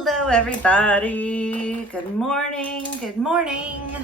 Hello everybody. Good morning. Good morning.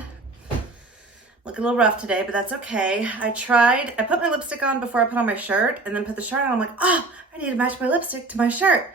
Looking a little rough today, but that's okay. I put my lipstick on before I put on my shirt and then put the shirt on. I'm like, oh, I need to match my lipstick to my shirt.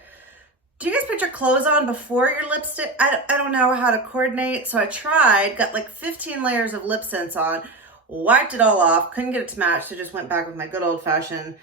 Do you guys put your clothes on before your lipstick? I don't know how to coordinate. So I tried, got like 15 layers of lip sense on, wiped it all off, couldn't get it to match. So just went back with my good old fashioned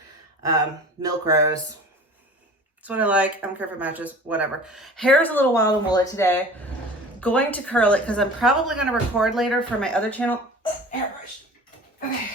milk rose. That's what I like. I don't care if it matches, whatever. Hair's a little wild and woolly today. Going to curl it because I'm probably going to record later for my other channel. Hairbrush. Okay.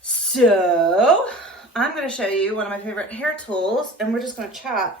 So I'm going to show you one of my favorite hair tools, and we're just going to chat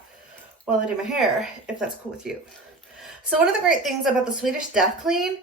while I do my hair, if that's cool with you. So one of the great things about the Swedish Death Clean,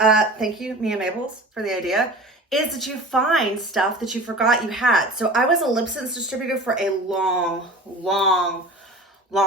thank you, Mia Mabels, for the idea, is that you find stuff that you forgot you had. So I was a lip sense distributor for a long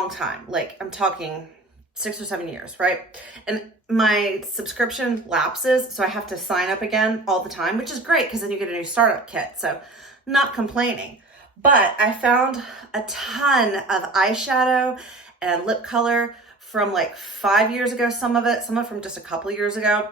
time. Like I'm talking 6 or 7 years, right? And my subscription lapses, so I have to sign up again all the time, which is great because then you get a new startup kit. So not complaining. But I found a ton of eyeshadow and lip color from like 5 years ago, some of it from just a couple years ago.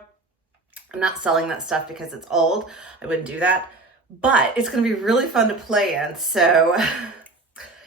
I'm not selling that stuff because it's old. I wouldn't do that, but it's going to be really fun to play in. So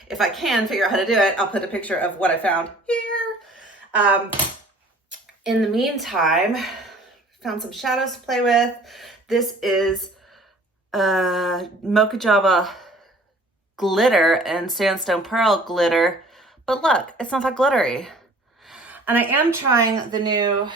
if I can figure out how to do it, I'll put a picture of what I found here. In the meantime, found some shadows to play with. This is Mocha Java glitter and Sandstone Pearl glitter, but look, it's not that glittery. And I am trying the new,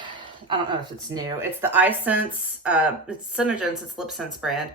I don't know if it's new. It's the iSense, it's Synergence, it's Lip Sense brand.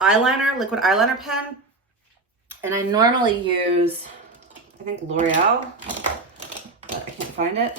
Eyeliner, liquid eyeliner pen. And I normally use, I think L'Oreal, but I can't find it.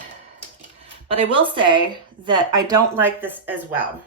But I will say that I don't like this as well.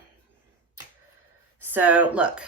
So look,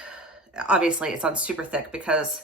obviously it's on super thick because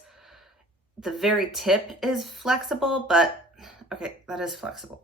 the very tip is flexible, but okay, that is flexible.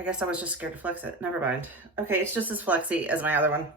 I guess I was just scared to flex it. Never mind. Okay, it's just as flexy as my other one.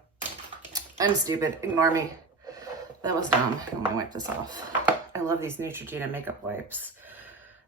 I'm stupid. Ignore me. That was dumb. Let me wipe this off. I love these Neutrogena makeup wipes.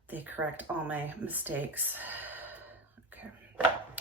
They correct all my mistakes. Okay.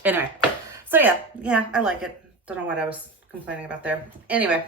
Anyway, so yeah, I like it. Don't know what I was complaining about there. Anyway,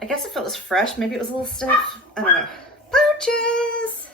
I guess if it was fresh, maybe it was a little stiff. I don't know. Pooches!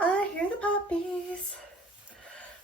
I hear the puppies.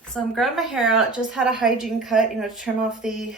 So I'm growing my hair out. Just had a hygiene cut, to trim off the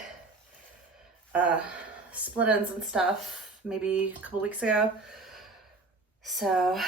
split ends and stuff maybe a couple weeks ago. So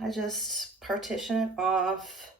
I just partition it off.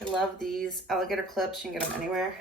I love these alligator clips. You can get them anywhere,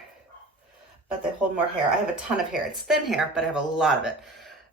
but they hold more hair. I have a ton of hair. It's thin hair, but I have a lot of it.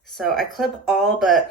So I clip all, but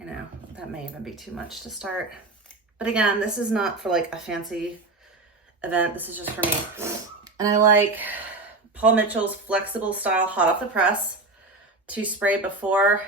that may even be too much to start. But again, this is not for like a fancy event. This is just for me. And I like Paul Mitchell's flexible style hot off the press to spray before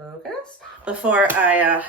I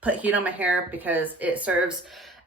put heat on my hair, because it serves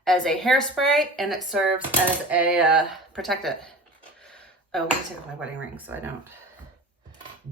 as a hairspray and it serves as a protectant. Oh, let me take off my wedding ring so I don't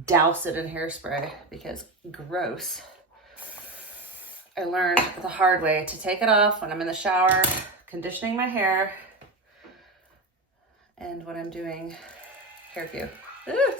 douse it in hairspray, because gross. I learned the hard way to take it off when I'm in the shower, conditioning my hair, and when I'm doing hair cue. Ooh,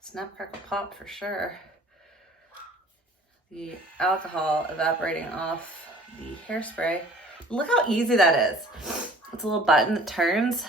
snap, crackle, pop for sure. The alcohol evaporating off the hairspray. Look how easy that is. It's a little button that turns,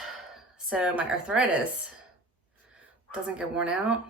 so my arthritis doesn't get worn out.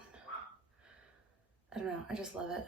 I don't know, I just love it.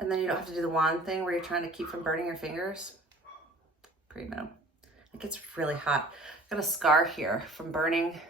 And then you don't have to do the wand thing where you're trying to keep from burning your fingers. Primo. It gets really hot. I've got a scar here from burning.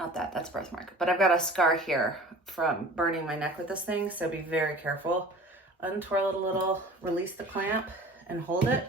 Not that, that's birthmark. But I've got a scar here from burning my neck with this thing, so be very careful. Untwirl it a little, release the clamp, and hold it.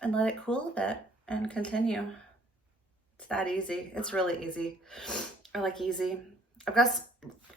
And let it cool a bit, and continue. It's that easy. It's really easy. I like easy. I've got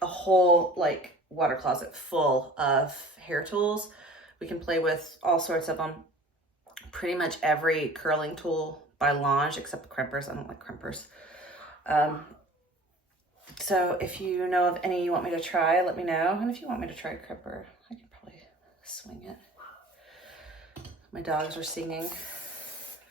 a whole water closet full of hair tools. We can play with all sorts of them. Pretty much every curling tool by Lange except crimpers. I don't like crimpers. So if you know of any you want me to try, let me know. And if you want me to try a crimper, I can probably swing it. My dogs are singing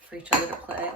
for each other to play.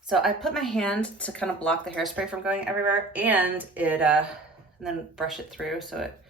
So I put my hand to kind of block the hairspray from going everywhere, and and then brush it through so it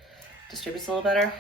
distributes a little better.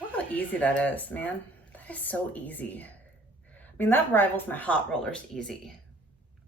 Look how easy that is, man. That is so easy. I mean, that rivals my hot rollers easy.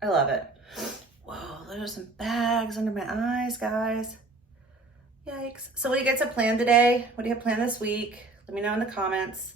I love it. Whoa, those are some bags under my eyes, guys. Yikes. So what do you guys have planned today? What do you have planned this week? Let me know in the comments.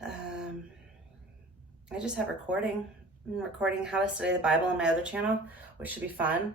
I just have recording. I'm recording how to study the Bible on my other channel, which should be fun.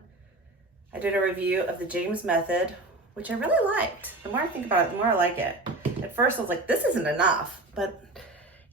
I did a review of the James Method, which I really liked. The more I think about it, the more I like it. At first I was like, this isn't enough, but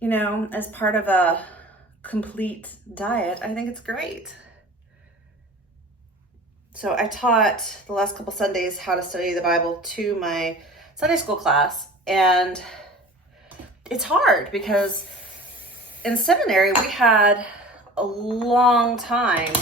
you know, as part of a complete diet, I think it's great. So I taught the last couple Sundays how to study the Bible to my Sunday school class, and it's hard because in seminary we had a long time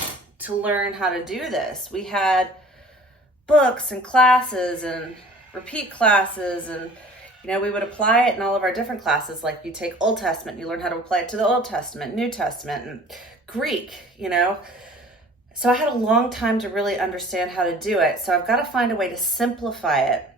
to learn how to do this. We had books and classes and repeat classes, and you know, we would apply it in all of our different classes. Like you take Old Testament, you learn how to apply it to the Old Testament, New Testament, and Greek, you know. So I had a long time to really understand how to do it. So I've got to find a way to simplify it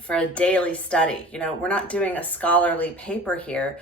for a daily study. You know, we're not doing a scholarly paper here.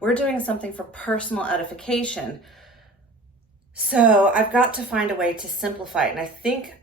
We're doing something for personal edification. So I've got to find a way to simplify it. And I think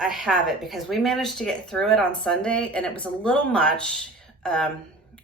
I have it because we managed to get through it on Sunday and it was a little much. I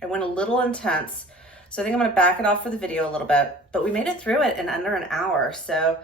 went a little intense. So I think I'm going to back it off for the video a little bit, but we made it through it in under an hour. So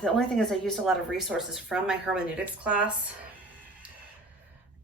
the only thing is I used a lot of resources from my hermeneutics class,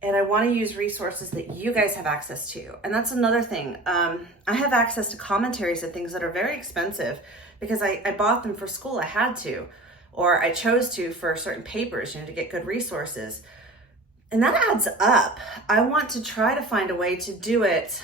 and I want to use resources that you guys have access to. And that's another thing. I have access to commentaries and things that are very expensive because I bought them for school. I had to, or I chose to for certain papers, you know, to get good resources. And that adds up. I want to try to find a way to do it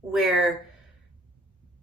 where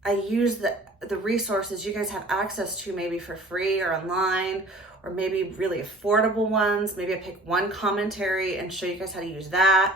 I use the resources you guys have access to, maybe for free or online, or maybe really affordable ones. Maybe I pick one commentary and show you guys how to use that.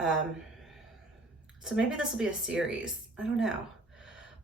So maybe this will be a series. I don't know.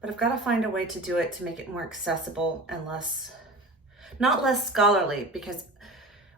But I've got to find a way to do it to make it more accessible and not less scholarly, because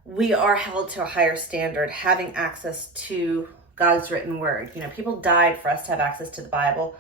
we are held to a higher standard having access to God's written word. You know, people died for us to have access to the Bible,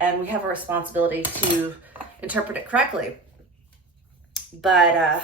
and we have a responsibility to interpret it correctly. But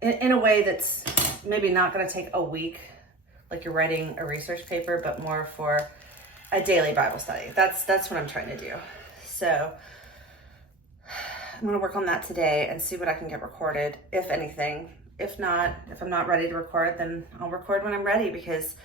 in a way that's maybe not going to take a week, like you're writing a research paper, but more for a daily Bible study. That's what I'm trying to do. So I'm going to work on that today and see what I can get recorded, if anything. If not, if I'm not ready to record, then I'll record when I'm ready, because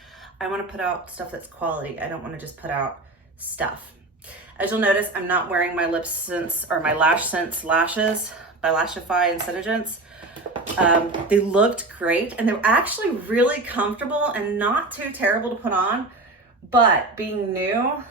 I want to put out stuff that's quality. I don't want to just put out stuff. As you'll notice, I'm not wearing my Lip Sense or my Lash Sense lashes by Lashify and Senegence. They looked great, and they were actually really comfortable and not too terrible to put on. But being new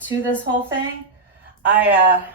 to this whole thing, I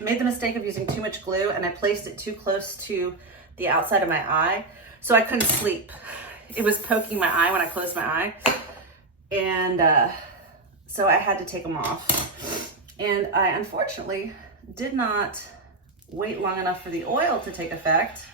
made the mistake of using too much glue, and I placed it too close to the outside of my eye, so I couldn't sleep. It was poking my eye when I closed my eye, and so I had to take them off. And I unfortunately did not wait long enough for the oil to take effect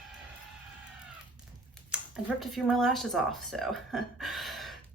and ripped a few of my lashes off. So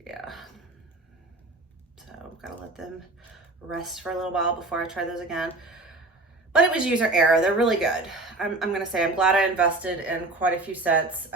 yeah, so I've got to let them rest for a little while before I try those again. But it was user error. They're really good. I'm gonna say I'm glad I invested in quite a few sets.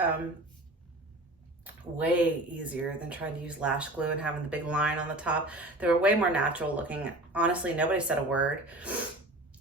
Way easier than trying to use lash glue and having the big line on the top. They were way more natural looking. Honestly, nobody said a word.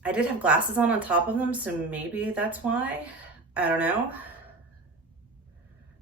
I did have glasses on top of them, so maybe that's why. I don't know.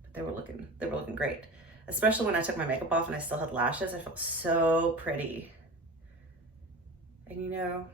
But they were looking great. Especially when I took my makeup off and I still had lashes. I felt so pretty. And you know,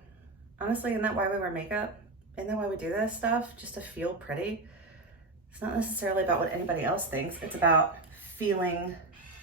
honestly, isn't that why we wear makeup? Isn't that why we do this stuff? Just to feel pretty? It's not necessarily about what anybody else thinks. It's about feeling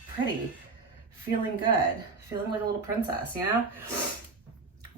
pretty, feeling good, feeling like a little princess, you know?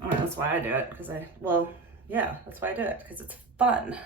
I don't know, that's why I do it, because that's why I do it, because it's fun.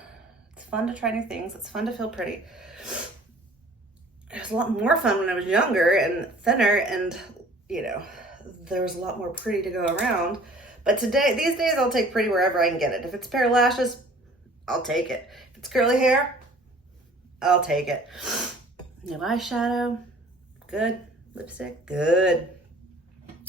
It's fun to try new things. It's fun to feel pretty. it was a lot more fun when I was younger and thinner, and you know, there was a lot more pretty to go around. But these days, I'll take pretty wherever I can get it. If it's a pair of lashes, I'll take it. If it's curly hair, I'll take it. New eyeshadow, good. Lipstick, good.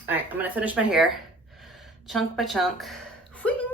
All right, I'm gonna finish my hair chunk by chunk. Whing!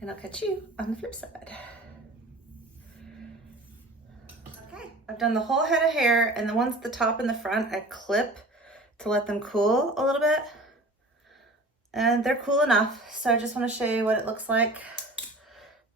And I'll catch you on the flip side. Okay, I've done the whole head of hair, and the ones at the top and the front, I clip to let them cool a little bit. And they're cool enough, so I just want to show you what it looks like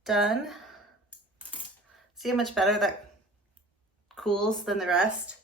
done. See how much better that cools than the rest?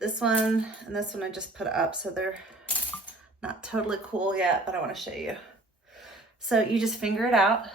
This one and this one I just put up, so they're not totally cool yet, but I want to show you. So you just finger it out.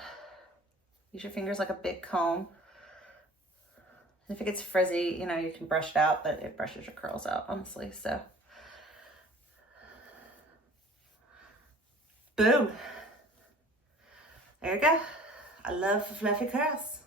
Use your fingers like a big comb. If it gets frizzy, you know, you can brush it out, but it brushes your curls out, honestly, so. Boom. There you go. I love fluffy curls.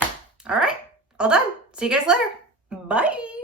All right, all done. See you guys later. Bye.